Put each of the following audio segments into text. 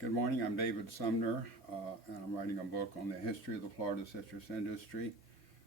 Good morning. I'm David Sumner, and I'm writing a book on the history of the Florida citrus industry.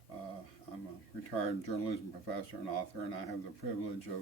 I'm a retired journalism professor and author, and I have the privilege of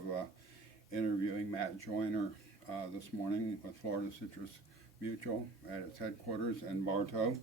interviewing Matt Joyner this morning with Florida Citrus Mutual at its headquarters in Bartow.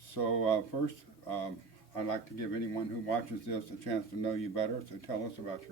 So first, I'd like to give anyone who watches this a chance to know you better. So tell us about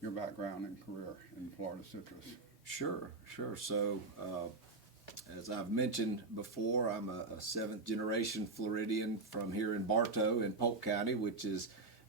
your background and career in Florida citrus. Sure. So, as I've mentioned before, I'm a seventh generation Floridian from here in Bartow in Polk County, which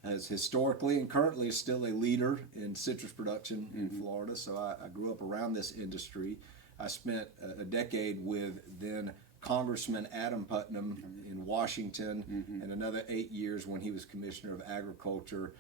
has historically and currently is still a leader in citrus production in Florida. So I grew up around this industry. I spent a decade with then Congressman Adam Putnam in Washington, and another 8 years when he was Commissioner of Agriculture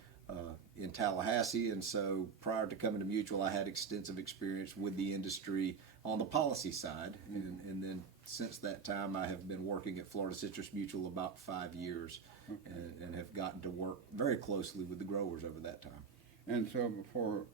in Tallahassee. And so prior to coming to Mutual, I had extensive experience with the industry on the policy side. And then since that time, I have been working at Florida Citrus Mutual about 5 years, and have gotten to work very closely with the growers over that time. And so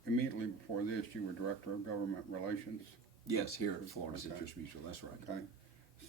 immediately before this, you were Director of Government Relations? Yes, here at Florida Citrus Mutual, that's right. Okay.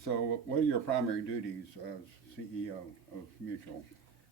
So what are your primary duties as CEO of Mutual?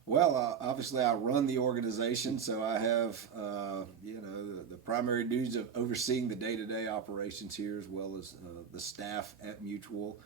Well, obviously I run the organization, so I have, the primary duties of overseeing the day-to-day operations here, as well as the staff at Mutual.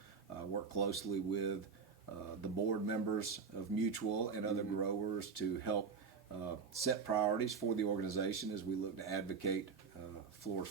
Work closely with the board members of Mutual and other growers to help set priorities for the organization as we look to advocate for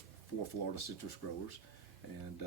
Florida citrus growers. And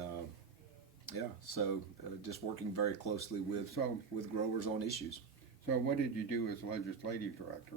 so just working very closely with growers on issues. So what did you do as legislative director?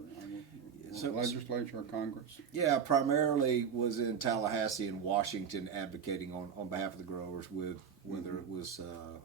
Legislature or Congress? Yeah, primarily was in Tallahassee and Washington advocating on behalf of the growers with whether it was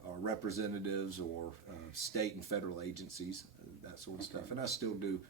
our representatives or state and federal agencies, that sort of stuff. And I still do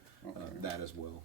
that as well.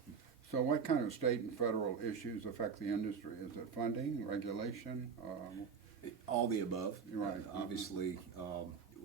So what kind of state and federal issues affect the industry? Is it funding, regulation? All the above. Right. Obviously,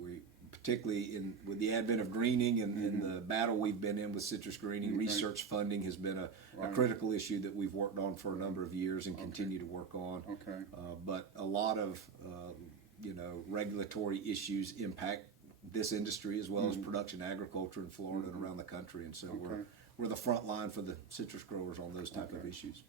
we particularly with the advent of greening and the battle we've been in with citrus greening, research funding has been a critical issue that we've worked on for a number of years and continue to work on. Okay. But a lot of regulatory issues impact this industry as well as production agriculture in Florida and around the country, and so we're the front line for the citrus growers on those type of issues.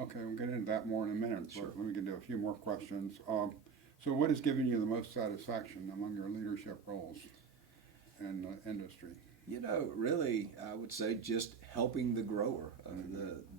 Okay, we'll get into that more in a minute. Sure. Let me get to a few more questions. So what has given you the most satisfaction among your leadership roles in the industry? Really, I would say just helping the grower.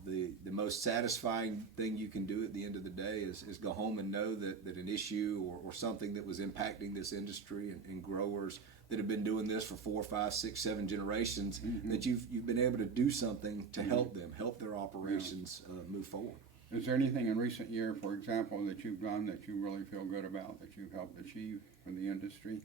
The most satisfying thing you can do at the end of the day is go home and know that an issue or something that was impacting this industry and growers that have been doing this for 4, 5, 6, 7 generations, that you've been able to do something to help them, help their operations move forward. Is there anything in recent year, for example, that you've done that you really feel good about, that you've helped achieve for the industry?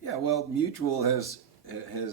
Yeah, well, Mutual has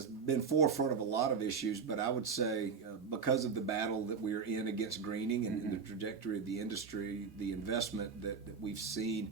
been forefront of a lot of issues, but I would say because of the battle that we're in against greening and the trajectory of the industry, the investment that we've seen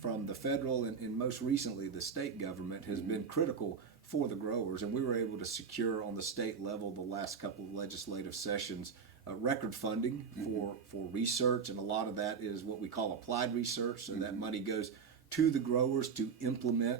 from the federal and most recently the state government has been critical for the growers, and we were able to secure on the state level the last couple of legislative sessions record funding for research, and a lot of that is what we call applied research, so that money goes to the growers to implement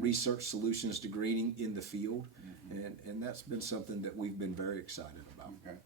research solutions to greening in the field, and that's been something that we've been very excited about. Okay.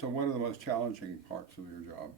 So what are the most challenging parts of your job?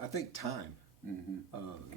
I think time.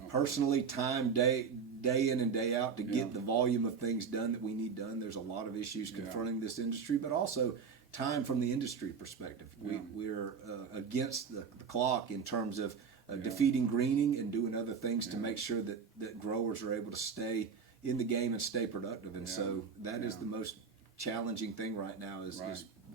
Personally, time day in and day out to get the volume of things done that we need done. There's a lot of issues confronting this industry, but also time from the industry perspective. We're against the clock in terms of defeating greening and doing other things to make sure that growers are able to stay in the game and stay productive. And so that is the most challenging thing right now is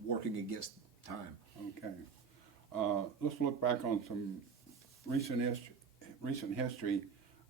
working against time. Okay. Let's look back on some recent history.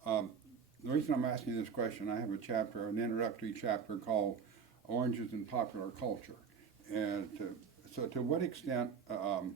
The reason I'm asking this question, I have an introductory chapter called Oranges in Popular Culture. And so to what extent, the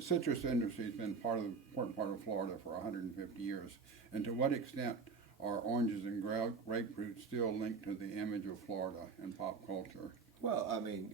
citrus industry has been an important part of Florida for 150 years. And to what extent are oranges and grapefruit still linked to the image of Florida in pop culture? Well, I mean,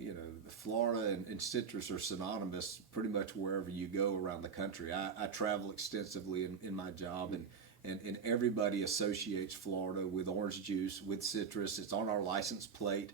Florida and citrus are synonymous pretty much wherever you go around the country. I travel extensively in my job, and everybody associates Florida with orange juice, with citrus. It's on our license plate.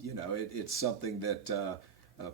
You know, it's something that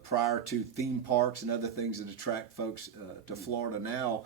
prior to theme parks and other things that attract folks to Florida now,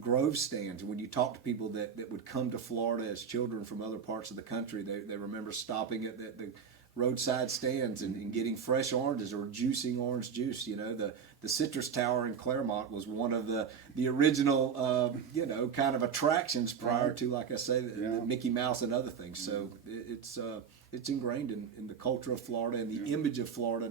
grove stands. When you talk to people that would come to Florida as children from other parts of the country, they remember stopping at the roadside stands and getting fresh oranges or juicing orange juice. You know, the Citrus Tower in Claremont was one of the original, you know, kind of attractions prior to, like I say, the Mickey Mouse and other things. So it's ingrained in the culture of Florida and the image of Florida,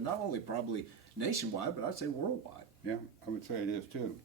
not only probably nationwide, but I'd say worldwide. Yeah, I would say it is too.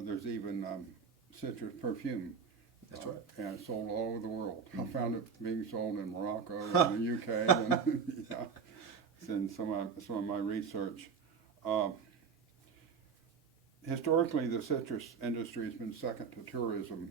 There's even citrus perfume. That's right. And it's sold all over the world. I found it being sold in Morocco and the UK, and yeah, it's in some of my research. Historically, the citrus industry has been second to tourism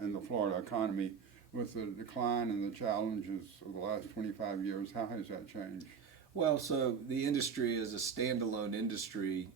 in the Florida economy. With the decline and the challenges of the last 25 years, how has that changed? Well, so the industry as a standalone industry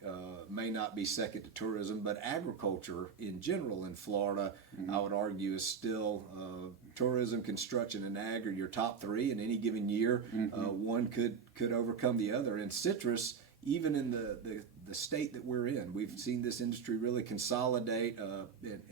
may not be second to tourism, but agriculture in general in Florida, I would argue, is still tourism, construction, and ag are your top three in any given year. One could overcome the other. And citrus, even in the state that we're in, we've seen this industry really consolidate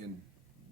and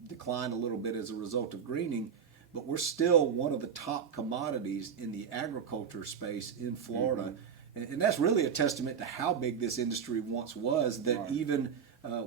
decline a little bit as a result of greening. But we're still one of the top commodities in the agriculture space in Florida. And that's really a testament to how big this industry once was, that even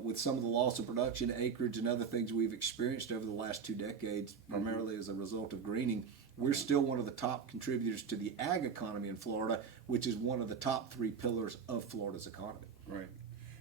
with some of the loss of production, acreage, and other things we've experienced over the last 2 decades, primarily as a result of greening, we're still one of the top contributors to the ag economy in Florida, which is one of the top 3 pillars of Florida's economy. Right.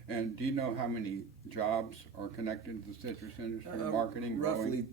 And do you know how many jobs are connected to the citrus industry, marketing? Roughly,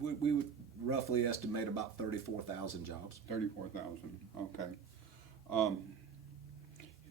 we would roughly estimate about 34,000 jobs. 34,000, okay.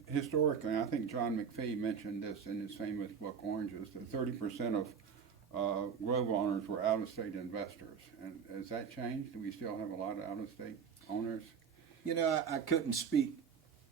Historically, I think John McPhee mentioned this in his famous book, Oranges, that 30% of grove owners were out-of-state investors. And has that changed? Do we still have a lot of out-of-state owners? You know, I couldn't speak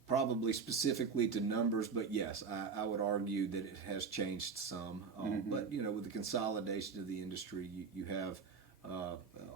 probably specifically to numbers, but yes, I would argue that it has changed some. But, you know, with the consolidation of the industry, you have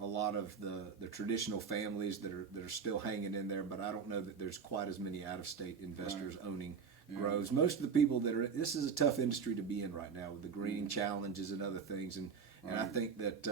a lot of the traditional families that are still hanging in there, but I don't know that there's quite as many out-of-state investors owning groves. Most of the people this is a tough industry to be in right now with the greening challenges and other things, and I think that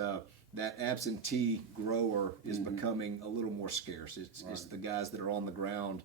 that absentee grower is becoming a little more scarce. It's the guys that are on the ground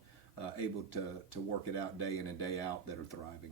able to work it out day in and day out that are thriving.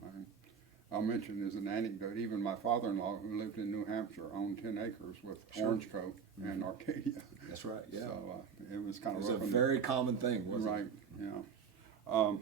I'll mention as an anecdote, even my father-in-law, who lived in New Hampshire, owned 10 acres with Orange Cove and Arcadia. That's right, yeah. So it was kind of a very common thing, wasn't it? Right, yeah.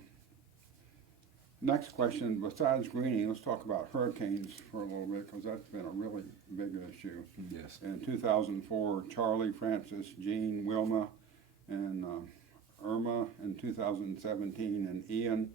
Next question, besides greening, let's talk about hurricanes for a little bit, because that's been a really big issue. Yes. In 2004, Charlie, Francis, Jean, Wilma, and Irma. In 2017, and Ian.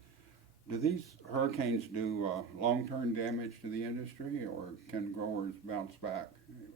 Do these hurricanes do long-term damage to the industry, or can growers bounce back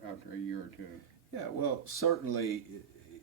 after a year or two? Yeah, well, certainly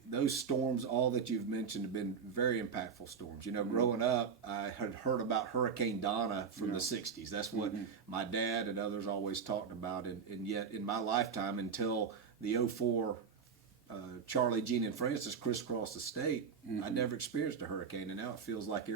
those storms, all that you've mentioned, have been very impactful storms. You know, growing up, I had heard about Hurricane Donna from the 60s. That's what my dad and others always talked about, and yet in my lifetime, until the 04 Charlie, Jean, and Francis crisscrossed the state, I never experienced a hurricane, and now it feels like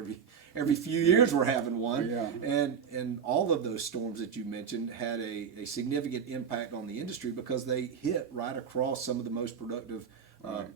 every few years we're having one. And all of those storms that you mentioned had a significant impact on the industry because they hit right across some of the most productive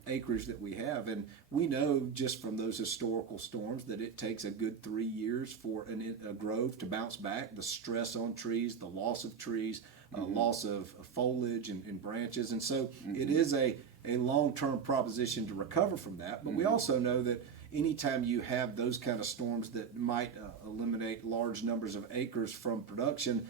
acreage that we have. And we know just from those historical storms that it takes a good 3 years for a grove to bounce back. The stress on trees, the loss of trees, loss of foliage and branches, and so it is a long-term proposition to recover from that. But we also know that anytime you have those kind of storms that might eliminate large numbers of acres from production,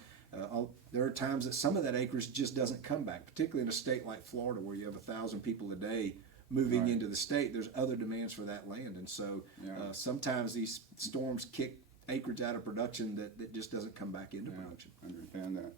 there are times that some of that acreage just doesn't come back, particularly in a state like Florida where you have 1,000 people a day moving into the state. There's other demands for that land, and so sometimes these storms kick acreage out of production that just doesn't come back into production. I understand that.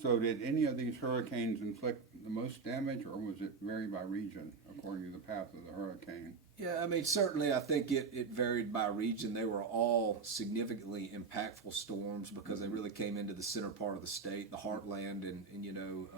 So did any of these hurricanes inflict the most damage, or was it vary by region according to the path of the hurricane? Yeah, I mean, certainly I think it varied by region. They were all significantly impactful storms because they really came into the center part of the state, the heartland, and you know,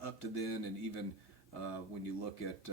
up to then and even When you look at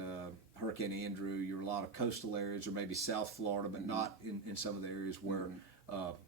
Hurricane Andrew, you're a lot of coastal areas or maybe South Florida, but not in some of the areas where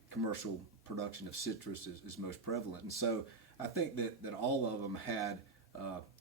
commercial production of citrus is most prevalent. And so I think that all of them had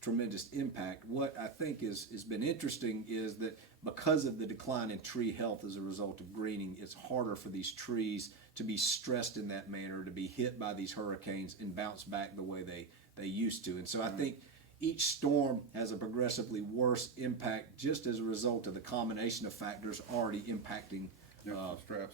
tremendous impact. What I think has been interesting is that because of the decline in tree health as a result of greening, it's harder for these trees to be stressed in that manner, to be hit by these hurricanes and bounce back the way they used to. And so I think each storm has a progressively worse impact just as a result of the combination of factors already impacting the stress,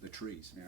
the trees. Yeah.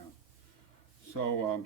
So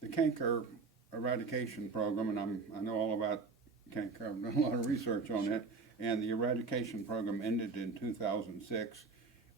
the canker eradication program, and I know all about canker. I've done a lot of research on it. And the eradication program ended in 2006,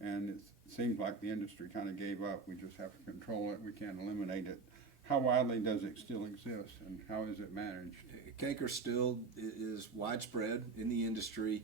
and it seems like the industry kind of gave up. We just have to control it. We can't eliminate it. How widely does it still exist, and how is it managed? Canker still is widespread in the industry.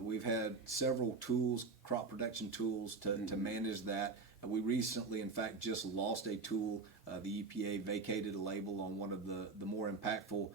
We've had several tools, crop protection tools, to manage that. We recently, in fact, just lost a tool. The EPA vacated a label on one of the more impactful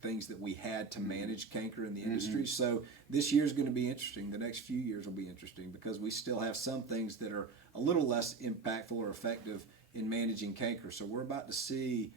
things that we had to manage canker in the industry. So this year is going to be interesting. The next few years will be interesting because we still have some things that are a little less impactful or effective in managing canker. So we're about to see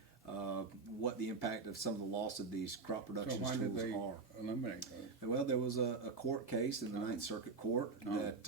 what the impact of some of the loss of these crop production So why tools did they are. eliminate those? Well, there was a court case in the Ninth Circuit Court that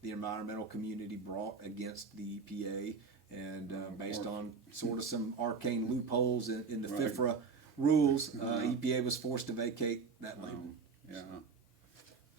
the environmental community brought against the EPA, and based on sort of some arcane loopholes in the FIFRA rules, EPA was forced to vacate that label. Yeah.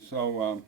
So,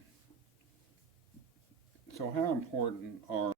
so how important are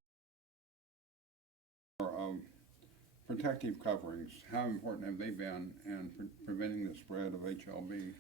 protective coverings? How important have they been in preventing the spread of HLB?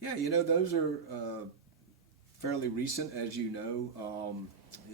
Yeah, those are fairly recent, as you know,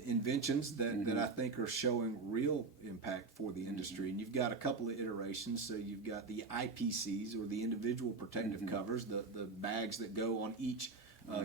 inventions that I think are showing real impact for the industry. And you've got a couple of iterations. So you've got the IPCs, or the individual protective covers, the bags that go on each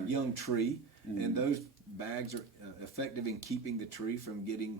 young tree. And those bags are effective in keeping the tree from getting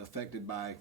affected by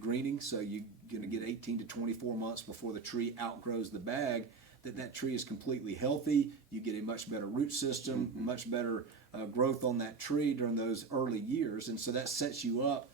greening. So you're going to get 18 to 24 months before the tree outgrows the bag, that tree is completely healthy. You get a much better root system, much better growth on that tree during those early years. And so that sets you up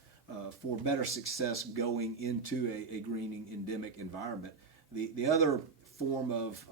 for better success going into a greening endemic environment. The other form of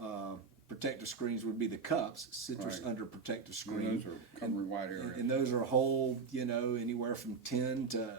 protective screens would be the cups, citrus under protective screen. And those are covering wide areas. And those are whole, anywhere from 10 to,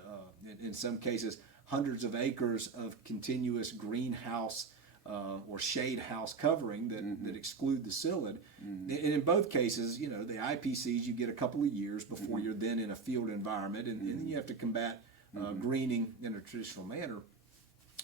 in some cases, hundreds of acres of continuous greenhouse or shade house covering that exclude the psyllid. And in both cases, the IPCs, you get a couple of years before you're then in a field environment, and then you have to combat greening in a traditional manner.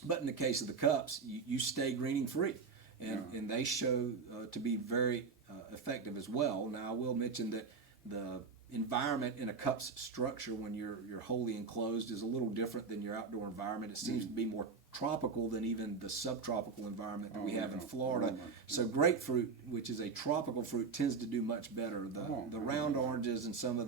But in the case of the cups, you stay greening free, and they show to be very effective as well. Now, I will mention that the environment in a cup's structure when you're wholly enclosed is a little different than your outdoor environment. It seems to be more tropical than even the subtropical environment that we have in Florida. So grapefruit, which is a tropical fruit, tends to do much better. The round oranges and some of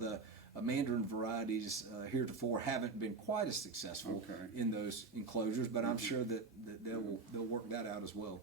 the mandarin varieties heretofore haven't been quite as successful in those enclosures, but I'm sure that they'll work that out as well.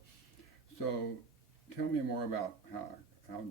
So tell me more about how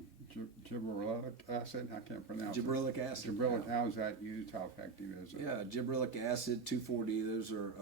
gibberellic acid, I can't pronounce Gibberellic acid. Gibberellic, how is that used? How effective is it? Yeah, gibberellic acid, 2,4-D, those are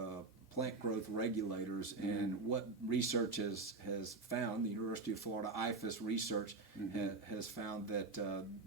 plant growth regulators. And what research has found, the University of Florida IFAS research has found that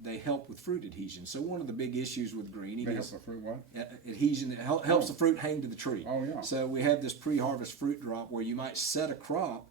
they help with fruit adhesion. So one of the big issues with greening is help the fruit what? Adhesion. It helps the fruit hang to the tree. Oh, yeah. So we have this pre-harvest fruit drop where you might set a crop,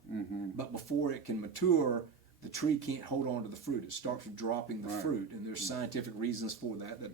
but before it can mature, the tree can't hold on to the fruit. It starts dropping the fruit, and there's scientific reasons for that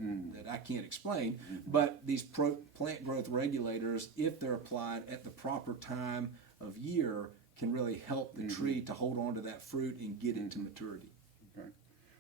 I can't explain. But these plant growth regulators, if they're applied at the proper time of year, can really help the tree to hold on to that fruit and get it to maturity. Okay.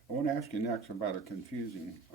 I want to ask you next about a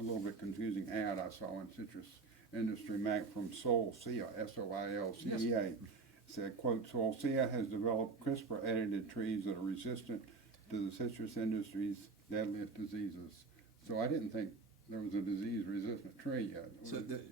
little bit confusing ad I saw in Citrus Industry Mag from Solcia, S-O-I-L-C-E-A. It said, quote, Solcia has developed CRISPR-edited trees that are resistant to the citrus industry's deadliest diseases. So I didn't think there was a disease-resistant tree yet.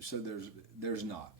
So there's not.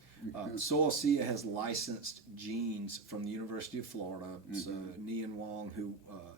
Soilcia has licensed genes from the University of Florida. So Nian Wong, who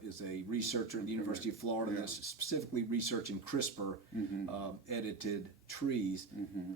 is a researcher at the University of Florida that's specifically researching CRISPR edited trees,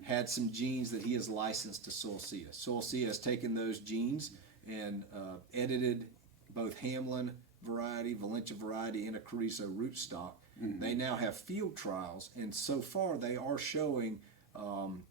had some genes that he has licensed to Soilcia. Soilcia has taken those genes and edited both Hamlin variety, Valencia variety, and a Carrizo rootstock. They now have field trials, and so far they are showing,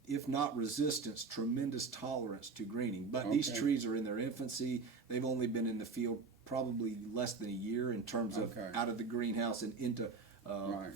if not resistance, tremendous tolerance to greening. But these trees are in their infancy. They've only been in the field probably less than a year in terms of out of the greenhouse and into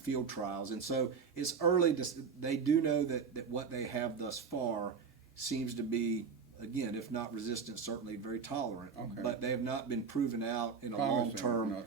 field trials. And so it's early. They do know that what they have thus far seems to be, again, if not resistant, certainly very tolerant. But they have not been proven out in a long-term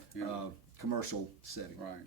commercial setting. Right.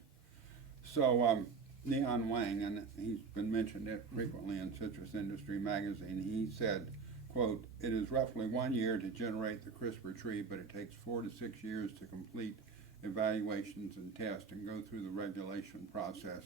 So Nian Wang, and he's been mentioned frequently in Citrus Industry magazine, he said, quote, "It is roughly 1 year to generate the CRISPR tree, but it takes 4 to 6 years to complete evaluations and tests and go through the regulation process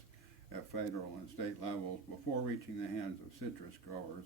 at federal and state levels before reaching the hands of citrus growers."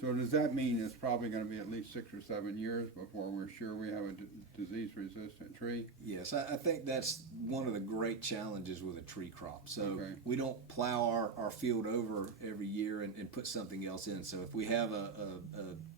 So does that mean it's probably going to be at least 6 or 7 years before we're sure we have a disease-resistant tree? Yes, I think that's one of the great challenges with a tree crop. So we don't plow our field over every year and put something else in. So if we have a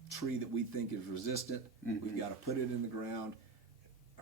tree that we think is resistant, we've got to put it in the ground.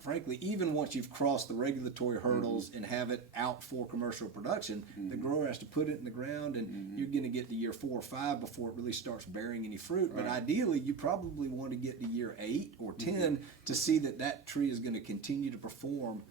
Frankly, even once you've crossed the regulatory hurdles and have it out for commercial production, the grower has to put it in the ground, and you're going to get to year 4 or 5 before it really starts bearing any fruit. But ideally, you probably want to get to year 8 or 10 to see that tree is going to continue to perform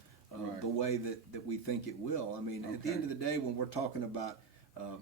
the way that we think it will. I mean, at the end of the day, when we're talking about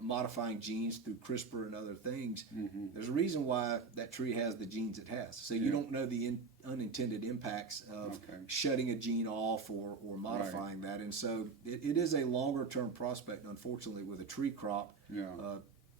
modifying genes through CRISPR and other things, there's a reason why that tree has the genes it has. So you don't know the unintended impacts of shutting a gene off or modifying that. And so it is a longer term prospect, unfortunately, with a tree crop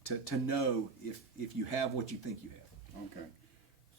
to know if you have what you think you have. Okay.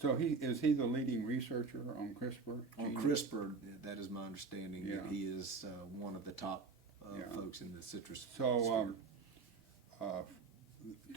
So is he the leading researcher on CRISPR? On CRISPR, that is my understanding, that he is one of the top folks in the citrus. So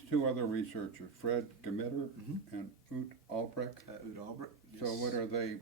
2 other researchers, Fred Gemitter and Ute Albrecht. Ute Albrecht. So what are they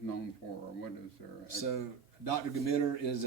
known for, or what is their? So Dr. Gemitter is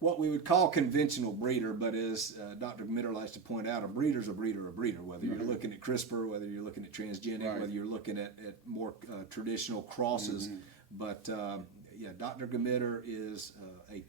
what we would call conventional breeder, but as Dr. Gemitter likes to point out, a breeder's a breeder, whether you're looking at CRISPR, whether you're looking at transgenic, whether you're looking at more traditional crosses. But Dr. Gemitter is a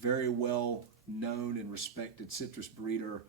very well known and respected citrus breeder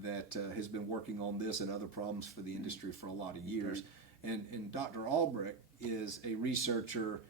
that has been working on this and other problems for the industry for a lot of years. And Dr. Albrecht is a researcher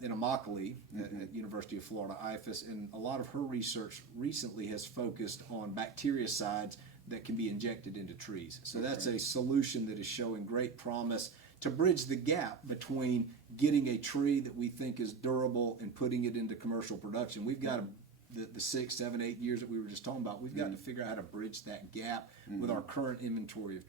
in Immokalee at University of Florida, IFAS, and a lot of her research recently has focused on bactericides that can be injected into trees. So that's a solution that is showing great promise to bridge the gap between getting a tree that we think is durable and putting it into commercial production. We've got the 6, 7, 8 years that we were just talking about, we've got to figure out how to bridge that gap with our current inventory of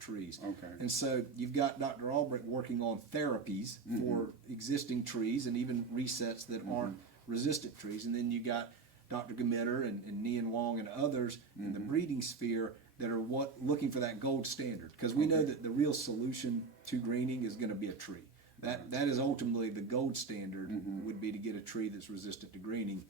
trees. And so you've got Dr. Albrecht working on therapies for existing trees and even resets that aren't resistant trees. And then you got Dr. Gemitter and Nian Wong and others in the breeding sphere that are looking for that gold standard. Because we know that the real solution to greening is going to be a tree. That is ultimately the gold standard would be to get a tree that's resistant to greening.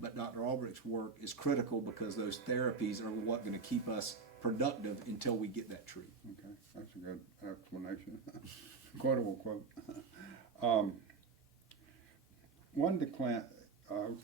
But Dr. Albrecht's work is critical because those therapies are what going to keep us productive until we get that tree. Okay, that's a good explanation. Quotable quote.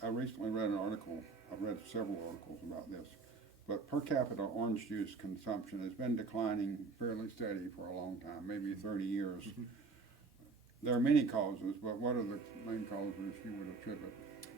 I recently read an article, I've read several articles about this, but per capita orange juice consumption has been declining fairly steady for a long time, maybe 30 years. There are many causes, but what are the main causes you would attribute?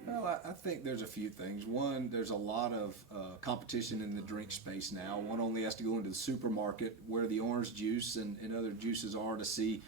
Well, I think there's a few things. One, there's a lot of competition in the drink space now. One only has to go into the supermarket where the orange juice and other juices are to see,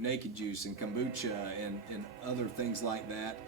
naked juice and kombucha and other things like that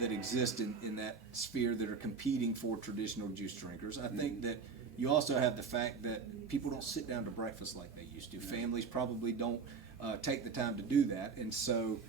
that exist in that sphere that are competing for traditional juice drinkers. I think that you also have the fact that people don't sit down to breakfast like they used to. Families probably don't take the time to do that, and so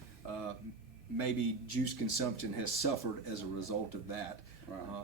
maybe juice consumption has suffered as a result of that.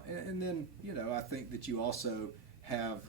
And then I think that you also have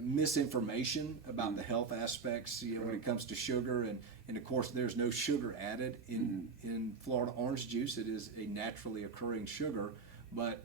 misinformation about the health aspects, when it comes to sugar, and of course there's no sugar added in Florida orange juice. It is a naturally occurring sugar, but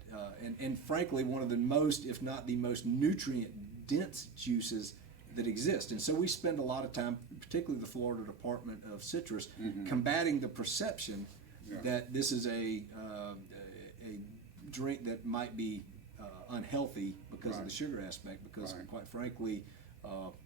and frankly one of the most, if not the most nutrient dense juices that exist. And so we spend a lot of time, particularly the Florida Department of Citrus, combating the perception that this is a drink that might be unhealthy because of the sugar aspect, because quite frankly,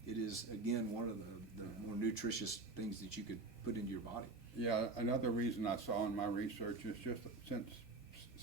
it is again one of the more nutritious things that you could put into your body. Yeah, another reason I saw in my research is just since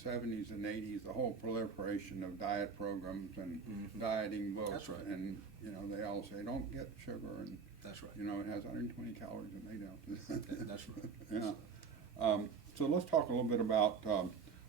70s and 80s, the whole proliferation of diet programs and dieting books. That's right. And they all say don't get sugar, and That's right. it has 120 calories in 8 ounces. That's right. Yeah. So let's talk a little bit about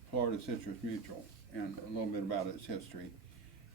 Florida Citrus Mutual and a little bit about its history.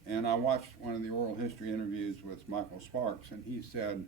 And I watched one of the oral history interviews with Michael Sparks, and he said,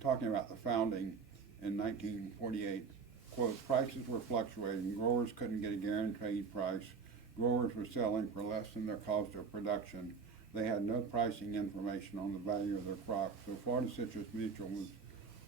talking about the founding in 1948, quote, prices were fluctuating, growers couldn't get a guaranteed price, growers were selling for less than their cost of production, they had no pricing information on the value of their crops. So Florida Citrus Mutual was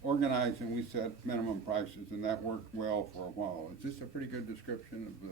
organized, and we set minimum prices, and that worked well for a while. Is this a pretty good description of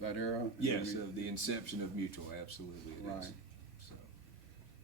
that era? Yes, of the inception of Mutual, absolutely it is. Right.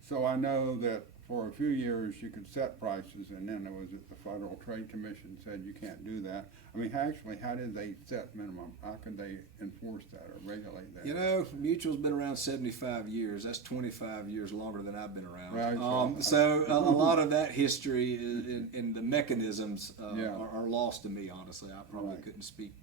So I know that for a few years you could set prices, and then the Federal Trade Commission said you can't do that. I mean, how did they set minimum? How could they enforce that or regulate that? Mutual's been around 75 years. That's 25 years longer than I've been around. Right. So a lot of that history and the mechanisms are lost to me, honestly. I probably couldn't speak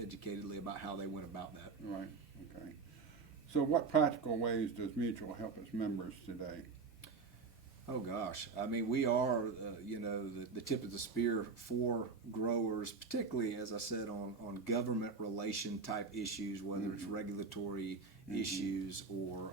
educatedly about how they went about that. Right, okay. So what practical ways does Mutual help its members today? Oh gosh, I mean, we are, the tip of the spear for growers, particularly, as I said, on government relation type issues, whether it's regulatory issues or,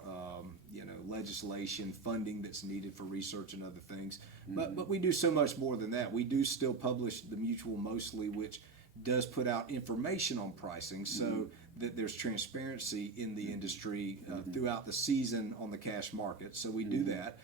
legislation, funding that's needed for research and other things. But we do so much more than that. We do still publish the Mutual Mostly, which does put out information on pricing so that there's transparency in the industry throughout the season on the cash market. So we do that.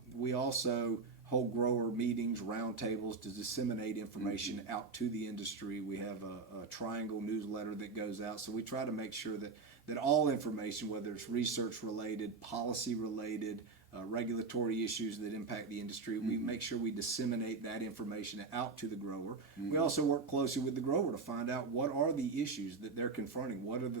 We also hold grower meetings, roundtables to disseminate information out to the industry. We have a triangle newsletter that goes out. So we try to make sure that all information, whether it's research related, policy related, regulatory issues that impact the industry, we make sure we disseminate that information out to the grower. We also work closely with the grower to find out what are the issues that they're confronting, what are the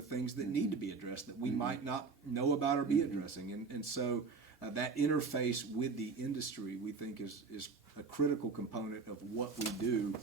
things that need to be addressed that we might not know about or be addressing. And so that interface with the industry, we think, is a critical component of what we do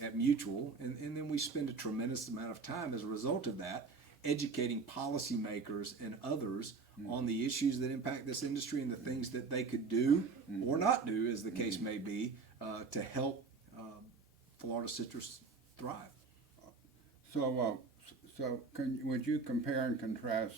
at Mutual. And then we spend a tremendous amount of time as a result of that educating policymakers and others on the issues that impact this industry and the things that they could do or not do, as the case may be, to help Florida citrus thrive. So would you compare and contrast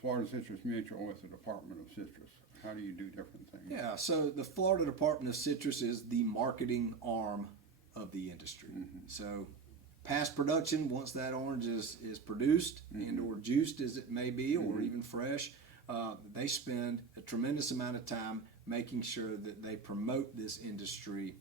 Florida Citrus Mutual with the Department of Citrus? How do you do different things? Yeah, so the Florida Department of Citrus is the marketing arm of the industry. So past production, once that orange is produced and or juiced as it may be, or even fresh, they spend a tremendous amount of time making sure that they promote this industry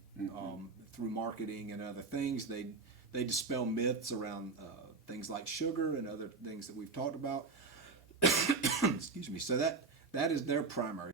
through marketing and other things. They dispel myths around things like sugar and other things that we've talked about. Excuse me. So that is their primary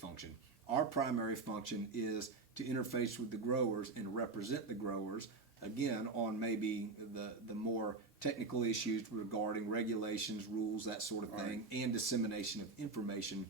function. Our primary function is to interface with the growers and represent the growers, again, on maybe the more technical issues regarding regulations, rules, that sort of thing, and dissemination of information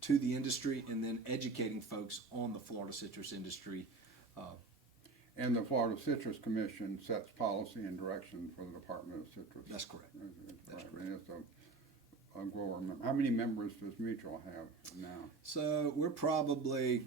to the industry, and then educating folks on the Florida citrus industry. And the Florida Citrus Commission sets policy and direction for the Department of Citrus. That's correct. That's correct. And it's a grower. How many members does Mutual have now? So we're probably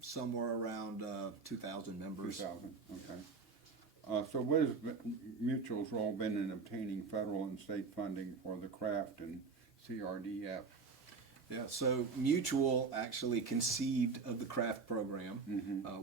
somewhere around 2,000 members. 2,000, okay. So what has Mutual's role been in obtaining federal and state funding for the craft and CRDF? Yeah, so Mutual actually conceived of the craft program.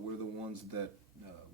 We're the ones that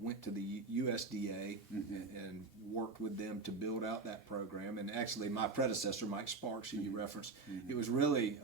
went to the USDA and worked with them to build out that program. And actually, my predecessor, Mike Sparks, who you referenced, it was really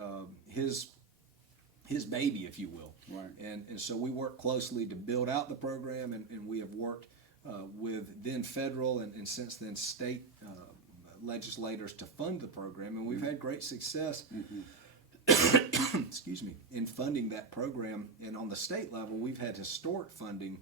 his baby, if you will. Right. And so we worked closely to build out the program, and we have worked with then federal and since then state legislators to fund the program, and we've had great success. Excuse me, in funding that program. And on the state level, we've had historic funding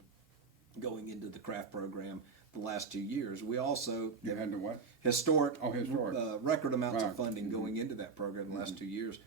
going into the craft program the last 2 years. We also You had to what? historic, Historic. record amounts Right. of funding going into that program the last 2 years.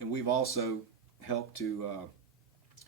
And we've also helped to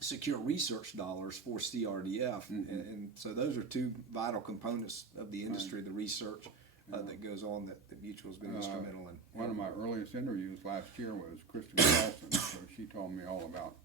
secure research dollars for CRDF. And so those are two vital components of the industry, the research that goes on that Mutual's been instrumental in. One of my earliest interviews last year was Kristen Carlson, so she told me all about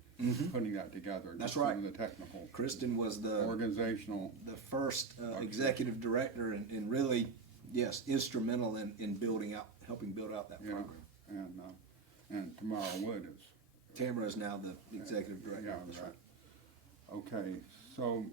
putting that together. That's some right. of the technical, Kristen was the organizational. first executive director and really, yes, instrumental in helping build out that Yeah, program. and Tamara Wood is. Tamara is now the executive director. Yeah, That's right. right. Okay, so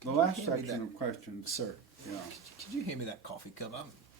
the you last hand me section that? of questions. Sir, Yeah, could you hand me that coffee cup?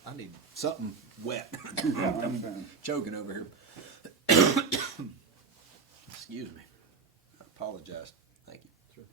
I need something wet. yeah, I understand. Choking over here. Excuse me. I apologize. Thank you.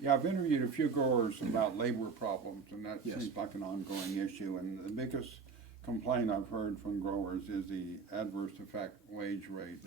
Yeah, I've interviewed a few growers about labor problems, and that Yes. seems like an ongoing issue. And the biggest complaint I've heard from growers is the adverse effect wage rate,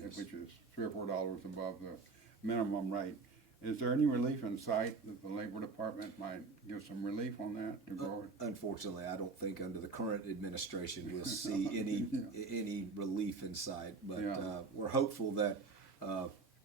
Yes. which is $3 or $4 above the minimum rate. Is there any relief in sight that the Labor Department might give some relief on that to growers? Unfortunately, I don't think under the current administration we'll see any relief in sight. But Yeah. we're hopeful that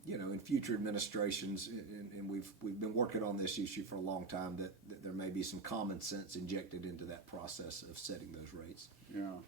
in future administrations, and we've been working on this issue for a long time, that there may be some common sense injected into that process of setting those rates. Yeah.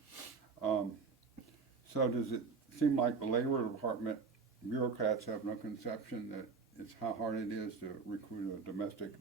So does it seem like the Labor Department bureaucrats have no conception that it's how hard it is to recruit a domestic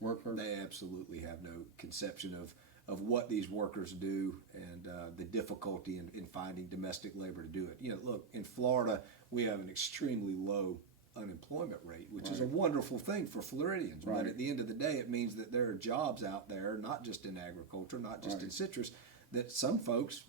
worker? They absolutely have no conception of what these workers do and the difficulty in finding domestic labor to do it. Look, in Florida, we have an extremely low unemployment rate, which is a wonderful thing for Floridians. Right. But at the end of the day, it means that there are jobs out there, not just in agriculture, not just in citrus, that some folks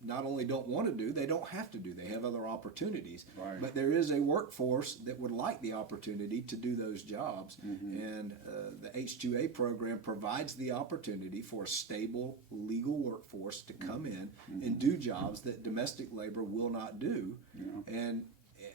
not only don't want to do, they don't have to do. They have other opportunities. Right. But there is a workforce that would like the opportunity to do those jobs. And the H-2A program provides the opportunity for a stable, legal workforce to come in and do jobs that domestic labor will not do. And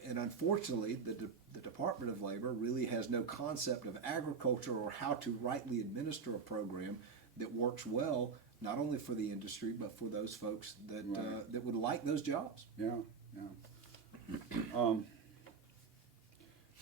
unfortunately, the Department of Labor really has no concept of agriculture or how to rightly administer a program that works well, not only for the industry, but for those folks that that would like those jobs. Yeah, yeah.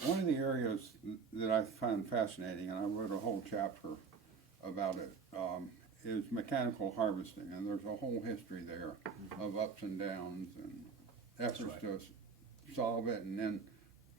One of the areas that I find fascinating, and I wrote a whole chapter about it, is mechanical harvesting, and there's a whole history there of ups and downs and efforts to solve it, and then,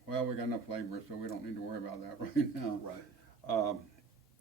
well, we got enough labor, so we don't need to worry about that right now. Right.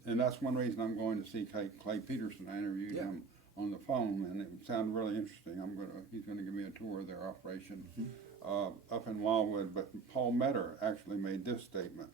And that's one reason I'm going to see Clay Peterson. I interviewed him on the phone, and it sounded really interesting. He's gonna give me a tour of their operation up in Wildwood. But Paul Metter actually made this statement,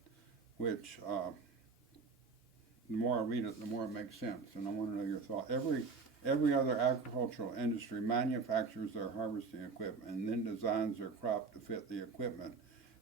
which the more I read it, the more it makes sense. And I want to know your thought. Every other agricultural industry manufactures their harvesting equipment and then designs their crop to fit the equipment.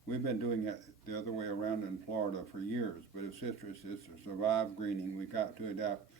We've been doing it the other way around in Florida for years, but if citrus is to survive greening, we got to adapt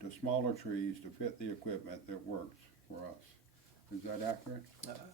to smaller trees to fit the equipment that works for us. Is that accurate?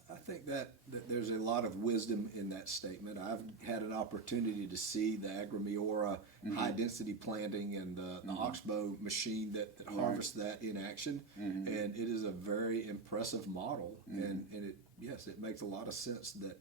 I think that there's a lot of wisdom in that statement. I've had an opportunity to see the Agramiora high-density planting and the Oxbow machine that harvests that in action, and it is a very impressive model. And it makes a lot of sense that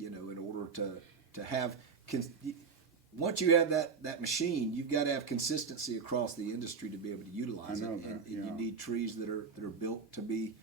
in order to have once you have that machine, you've got to have consistency across the industry to be able to utilize it. And you need trees that are built to be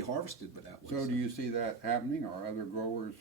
harvested with that way. So do you see that happening? Are other growers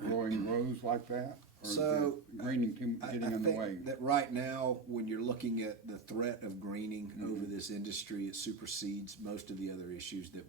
growing rows like that? Or So, is that greening getting in the way? That right now, when you're looking at the threat of greening over this industry, it supersedes most of the other issues that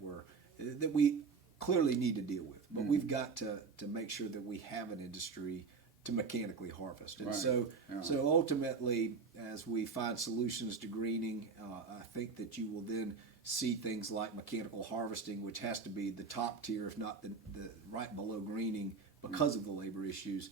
we clearly need to deal with. But we've got to make sure that we have an industry to mechanically harvest. And Right. so, Yeah. so ultimately, as we find solutions to greening, I think that you will then see things like mechanical harvesting, which has to be the top tier, if not the right below greening, because of the labor issues,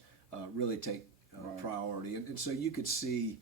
really take Right. priority. And so you could see,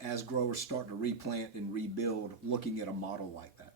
as growers start to replant and rebuild, looking at a model like that.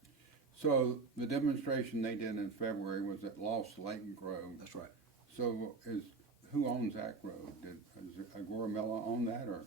So the demonstration they did in February was at Lost Lake Grove. That's right. So who owns that grove? Does Agoramella own that, or?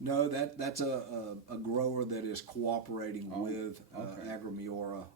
No, that's a grower that is cooperating Oh, with okay. Agramiora.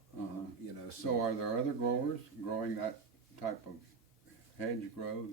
You know, So are there other growers growing that type of hedge growth?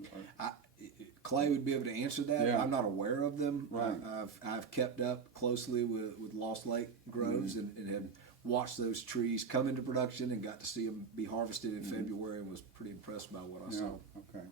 Clay would be able to answer that. Yeah. I'm not aware of them. Right. I've kept up closely with Lost Lake groves and have watched those trees come into production and got to see them be harvested in February and was pretty impressed by what I Yeah, saw. okay.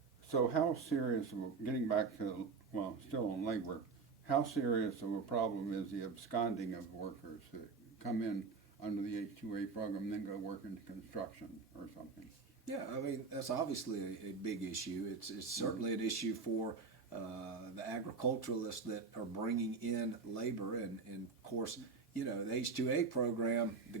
So how serious, getting back to, well, still on labor, how serious of a problem is the absconding of workers that come in under the H-2A program, then go work into construction or something? Yeah, I mean, that's obviously a big issue. It's certainly an issue for the agriculturalists that are bringing in labor. And of course, you know, the H-2A program, the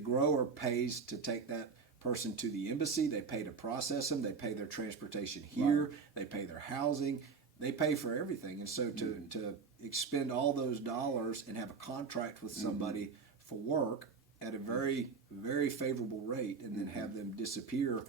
grower pays to take that person to the embassy. They pay to process them. They pay their transportation here. Right. They pay their housing. They pay for everything. And so to expend all those dollars and have a contract with somebody for work at a very, very favorable rate and then have them disappear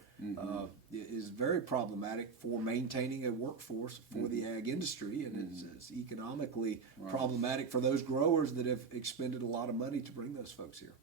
is very problematic for maintaining a workforce for the ag industry, and it's economically problematic for those growers that have expended a lot of money to bring those folks here.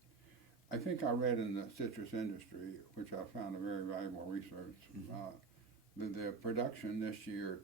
I think I read in the citrus industry, which I found a very valuable research, that the production this year,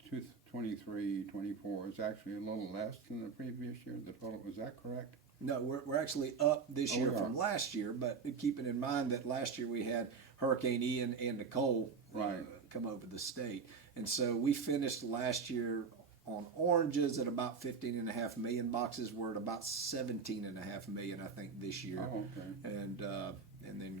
23-24, is actually a little less than the previous year. The total, was that correct? No, we're actually up this Oh, year we are. from last year, but keeping in mind that last year we had Hurricane Ian and Nicole Right. come over the state. And so we finished last year on oranges at about 15.5 million boxes. We're at about 17.5 million, I think, this year. Oh, okay. And then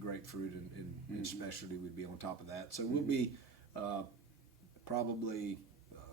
grapefruit and specialty would be on top of that. So we'll be probably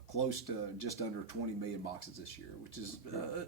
close to just under 20 million boxes this year, which is a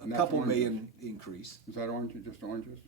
And that's couple oranges. million increase. Is that oranges, just oranges?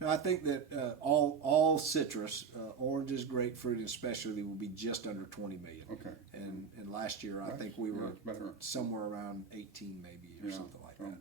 No, I think that all citrus, oranges, grapefruit, and specialty will be just under 20 million. Okay. And last year, I think we were That's better. somewhere around 18 maybe or Yeah, something like so- that.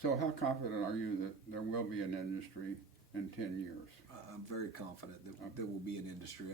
So how confident are you that there will be an industry in 10 years? I'm very confident that there will be an industry.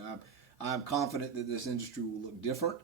I'm confident that this industry will look different.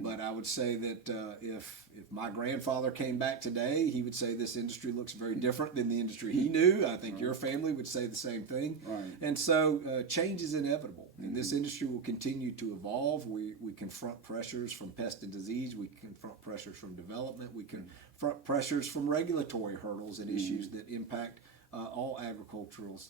But I would say that if my grandfather came back today, he would say this industry looks very different than the industry he knew. I think your family would say the same thing. Right. And so change is inevitable. And this industry will continue to evolve. We confront pressures from pest and disease. We confront pressures from development. We confront pressures from regulatory hurdles and issues that impact all agricultural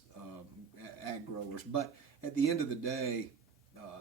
ag growers. But at the end of the day,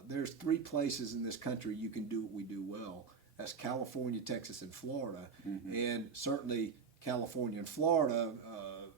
there's 3 places in this country you can do what we do well. That's California, Texas, and Florida. And certainly California and Florida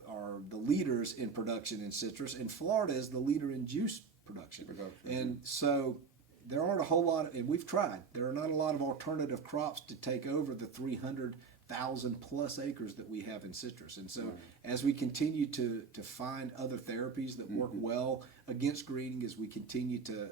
are the leaders in production in citrus, and Florida is the leader in juice production. And so there aren't a whole lot, and we've tried, there are not a lot of alternative crops to take over the 300,000 plus acres that we have in citrus. And so as we continue to find other therapies that work well against greening, as we continue to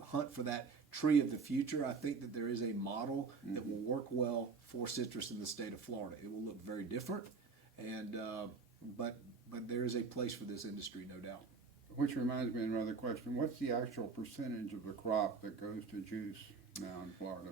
hunt for that tree of the future, I think that there is a model that will work well for citrus in the state of Florida. It will look very different, and but there is a place for this industry, no doubt. Which reminds me of another question. What's the actual percentage of the crop that goes to juice now in Florida?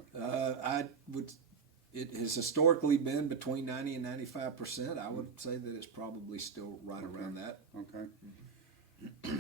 It has historically been between 90 and 95%. I would say that it's probably still right around that. Okay.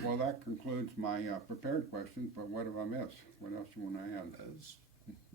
Well, that concludes my prepared questions, but what have I missed? What else do you want to add? It's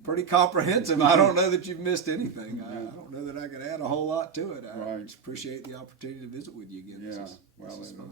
pretty comprehensive. I don't know that you've missed anything. I don't know that I could add a whole lot to it. I Right. just appreciate the opportunity to visit with you again. Yeah, This is fun.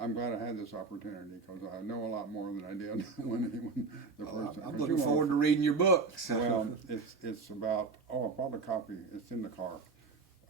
I'm glad I had this opportunity because I know a lot more than I did when the first time. I'm looking forward to reading your book. So. Well, it's about, I bought a copy, it's in the car.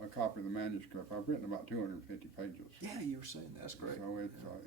a copy of the manuscript. I've written about 250 pages. Yeah, you were saying that's great. So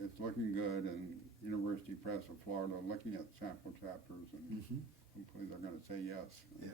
it's looking good, and University Press of Florida looking at sample chapters, and hopefully they're going to say yes. Yeah.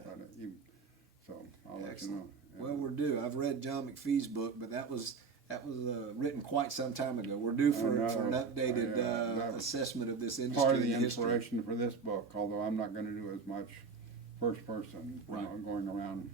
So I'll let you Excellent. know. Well, we're due. I've read John McPhee's book, but that was written quite some time ago. We're due for an updated assessment of this industry. Part of the and history. inspiration for this book, although I'm not going to do as much first person, you know, going around,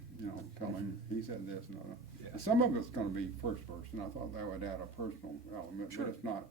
telling he said this and that. Yeah. Some of it's going to be first person. I thought that would add a personal element, Sure. but it's not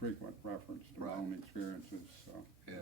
frequent reference to my Right. own experiences. So, Yeah.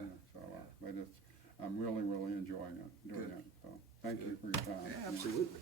But I'm really, really enjoying it, doing Good. it. So, thank you for your time. Yeah, absolutely.